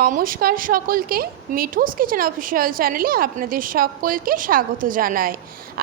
নমস্কার সকলকে, Mithu's kitchen official চ্যানেলে আপনাদের সকলকে স্বাগত জানাই।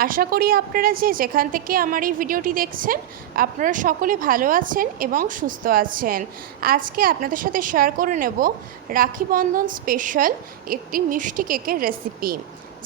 আশা করি আপনারা যেখান থেকে আমার এই ভিডিওটি দেখছেন আপনারা সকলে ভালো আছেন এবং সুস্থ আছেন। আজকে আপনাদের সাথে শেয়ার করে নেব রাখি বন্ধন স্পেশাল একটি মিষ্টি কেকের রেসিপি,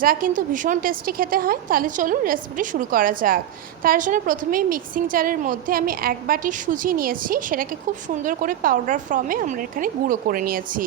যা কিন্তু ভীষণ টেস্টি খেতে হয়। তাহলে চলুন রেসিপিটি শুরু করা যাক। তার জন্য প্রথমেই মিক্সিং জারের মধ্যে আমি এক বাটি সুজি নিয়েছি, সেটাকে খুব সুন্দর করে পাউডার ফর্মে আমরা এখানে গুঁড়ো করে নিয়েছি।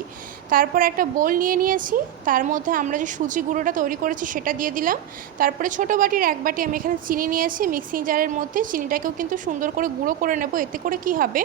তারপর একটা বোল নিয়েছি, তার মধ্যে আমরা যে সুজি গুঁড়োটা তৈরি করেছি সেটা দিয়ে দিলাম। তারপরে ছোটো বাটির এক বাটি আমি এখানে চিনি নিয়েছি মিক্সিং জারের মধ্যে। চিনিটাকেও কিন্তু সুন্দর করে গুঁড়ো করে নেব। এতে করে কি হবে,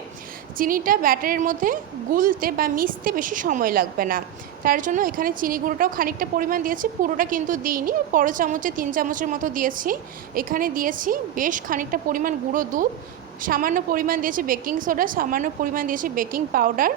চিনিটা ব্যাটারের মধ্যে গুলতে বা মিশতে বেশি সময় লাগবে না। তার জন্য এখানে চিনি গুঁড়োটাও খানিকটা পরিমাণ দিয়েছি, পুরোটা কিন্তু দিইনি, বড় চামচে 3 চামচের মতো দিয়েছি। এখানে দিয়েছি বেশ খানিকটা পরিমাণ গুঁড়ো দুধ, সামান্য পরিমাণ দিয়েছি বেকিং সোডা, সামান্য পরিমাণ দিয়েছি বেকিং পাউডার,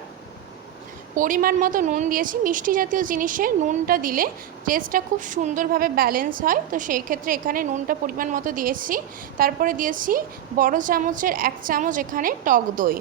পরিমাণ মতো নুন দিয়েছি। মিষ্টি জাতীয় জিনিসে নুনটা দিলে টেস্টটা খুব সুন্দরভাবে ব্যালেন্স হয়, তো সেই ক্ষেত্রে এখানে নুনটা পরিমাণ মতো দিয়েছি। তারপরে দিয়েছি বড় চামচের 1 চামচ এখানে টক দই,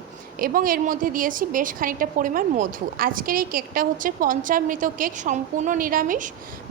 এবং এর মধ্যে দিয়েছি বেশ খানিকটা পরিমাণ মধু। আজকের এই কেকটা হচ্ছে পঞ্চামৃত কেক, সম্পূর্ণ নিরামিষ।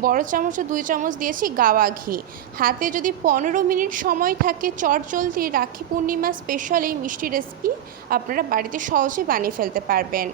বড় চামচে 2 চামচ দিয়েছি গাওয়া ঘি। হাতে যদি 15 মিনিট সময় থাকে চটজলদি রাখি পূর্ণিমা স্পেশাল এই মিষ্টি রেসিপি আপনারা বাড়িতে সহজে বানিয়ে ফেলতে পারবেন।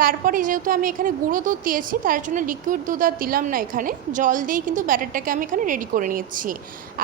তারপরে যেহেতু আমি এখানে গুঁড়ো দুধ দিয়েছি, তার জন্য লিকুইড দুধ আর দিলাম না, এখানে জল দিয়েই কিন্তু ব্যাটারটাকে আমি এখানে রেডি করে নিচ্ছি।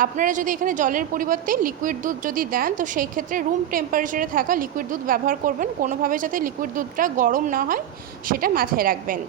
আপনারা যদি এখানে জলের পরিবর্তে লিকুইড দুধ যদি দেন, তো সেই ক্ষেত্রে রুম টেম্পারেচারে থাকা লিকুইড দুধ ব্যবহার করবেন। কোনোভাবে যাতে লিকুইড দুধটা গরম না হয় সেটা মাথায় রাখবেন।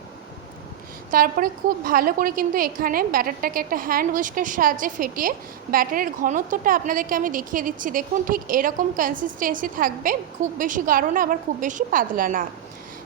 তারপরে খুব ভালো করে কিন্তু এখানে ব্যাটারটাকে একটা হ্যান্ড উইস্কের সাহায্যে ফেটিয়ে ব্যাটারের ঘনত্বটা আপনাদেরকে আমি দেখিয়ে দিচ্ছি। দেখুন, ঠিক এরকম কনসিস্টেন্সি থাকবে, খুব বেশি গাঢ় না আবার খুব বেশি পাতলা না।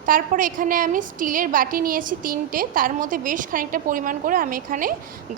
তারপরে এখানে আমি স্টিলের বাটি নিয়েছি 3টে, তার মধ্যে বেশ খানিকটা পরিমাণ করে আমি এখানে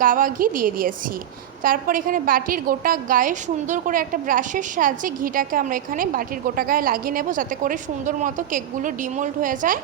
গাওয়া ঘি দিয়ে দিয়েছি। তারপর এখানে বাটির গোটা গায়ে সুন্দর করে একটা ব্রাশের সাহায্যে ঘিটাকে আমরা এখানে বাটির গোটা গায়ে লাগিয়ে নেব, যাতে করে সুন্দর মতো কেকগুলো ডিমোল্ড হয়ে যায়।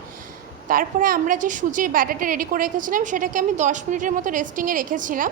তারপরে আমরা যে সুজির ব্যাটারটা রেডি করে রেখেছিলাম সেটাকে আমি 10 মিনিটের মতো রেস্টিংয়ে রেখেছিলাম।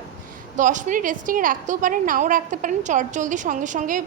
10 মিনিট রেস্টিংয়ে রাখতেও পারেন, নাও রাখতে পারেন, চটজলদি সঙ্গে সঙ্গে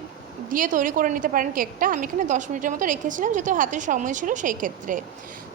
দিয়ে তৈরি করে নিতে পারেন কেকটা। আমি এখানে 10 মিনিটের মতো রেখেছিলাম, যেহেতু হাতের সময় ছিল সেই ক্ষেত্রে।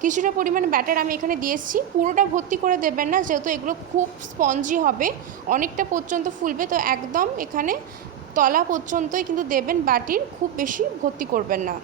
কিছুটা পরিমাণ ব্যাটার আমি এখানে দিয়েছি, পুরোটা ভর্তি করে দেবেন না, যেহেতু এগুলো খুব স্পঞ্জি হবে, অনেকটা পর্যন্ত ফুলবে, তো একদম এখানে তলা পর্যন্তই কিন্তু দেবেন বাটির, খুব বেশি ভর্তি করবেন না।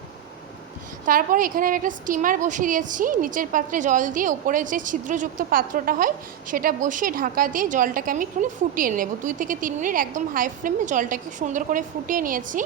তারপরে এখানে আমি একটা স্টিমার বসিয়ে দিয়েছি, নিচের পাত্রে জল দিয়ে ওপরে যে ছিদ্রযুক্ত পাত্রটা হয় সেটা বসিয়ে ঢাকা দিয়ে জলটাকে আমি একটু ফুটিয়ে নেব। 2 থেকে 3 মিনিট একদম হাই ফ্লেমে জলটাকে সুন্দর করে ফুটিয়ে নিয়েছি।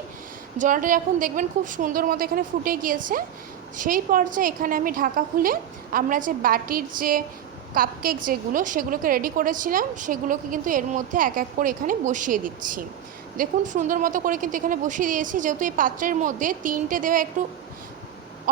জলটা যখন দেখবেন খুব সুন্দর মতো এখানে ফুটে গিয়েছে, সেই পর্যায়ে এখানে আমি ঢাকা খুলে আমরা যে বাটির যে কাপকেক যেগুলো সেগুলোকে রেডি করেছিলাম সেগুলোকে কিন্তু এর মধ্যে এক এক করে এখানে বসিয়ে দিচ্ছি। দেখুন সুন্দর মতো করে কিন্তু এখানে বসিয়ে দিয়েছি। যেহেতু এই পাত্রের মধ্যে 3টে দেওয়া একটু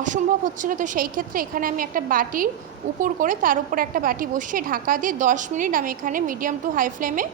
অসম্ভব হচ্ছিল, তো সেই ক্ষেত্রে এখানে আমি একটা বাটির উপর করে তার উপর একটা বাটি বসিয়ে ঢাকা দিয়ে 10 মিনিট আমি এখানে মিডিয়াম টু হাই ফ্লেমে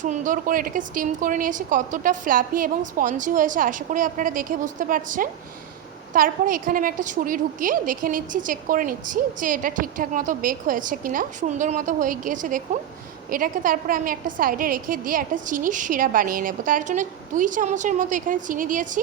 সুন্দর করে এটাকে স্টিম করে নিয়েছি। কতটা ফ্লাফি এবং স্পঞ্জি হয়েছে আশা করি আপনারা দেখে বুঝতে পারছেন। তারপরে এখানে আমি একটা ছুরি ঢুকিয়ে দেখে নিচ্ছি, চেক করে নিচ্ছি যে এটা ঠিকঠাক মতো বেক হয়েছে কিনা। সুন্দর মতো হয়ে গিয়েছে দেখুন। এটাকে তারপরে আমি একটা সাইডে রেখে দিয়ে একটা চিনির শিরা বানিয়ে নেব। তার জন্য 2 চামচের মতো এখানে চিনি দিয়েছি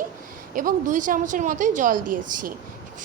এবং 2 চামচের মতোই জল দিয়েছি।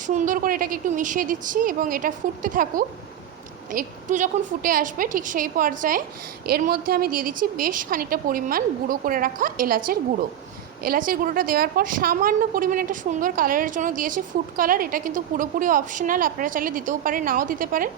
সুন্দর করে এটাকে একটু মিশিয়ে দিচ্ছি এবং এটা ফুটতে থাকুক। একটু যখন ফুটে আসবে ঠিক সেই পর্যায়ে এর মধ্যে আমি দিয়ে দিচ্ছি বেশ খানিকটা পরিমাণ গুঁড়ো করে রাখা এলাচের গুঁড়ো। এলাচের গুঁড়োটা দেওয়ার পর সামান্য পরিমাণে একটা সুন্দর কালারের জন্য দিয়েছি ফুড কালার। এটা কিন্তু পুরোপুরি অপশনাল, আপনারা চাইলে দিতেও পারেন নাও দিতে পারেন।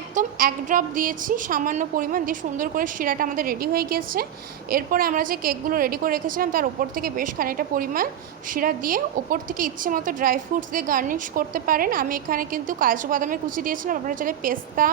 একদম 1 ড্রপ দিয়েছি সামান্য পরিমাণ দিয়ে সুন্দর করে শিরাটা আমাদের রেডি হয়ে গিয়েছে। এরপরে আমরা যে কেকগুলো রেডি করে রেখেছিলাম তার ওপর থেকে বেশ খানিকটা পরিমাণ শিরা দিয়ে ওপর থেকে ইচ্ছে মতো ড্রাই ফ্রুটস দিয়ে গার্নিশ করতে পারেন। আমি এখানে কিন্তু কাজু বাদামের কুচি দিয়েছিলাম, আপনারা চাইলে পেস্তা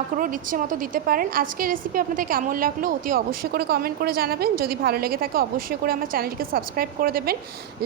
আখরোট ইচ্ছে মতো দিতে পারেন। আজকের রেসিপি আপনাদের কেমন লাগলো অতি অবশ্যই করে কমেন্ট করে জানাবেন। যদি ভালো লেগে থাকে অবশ্যই করে আমার চ্যানেলটিকে সাবস্ক্রাইব করে দেবেন।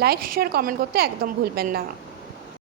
লাইক শেয়ার কমেন্ট করতে একদম ভুলবেন না।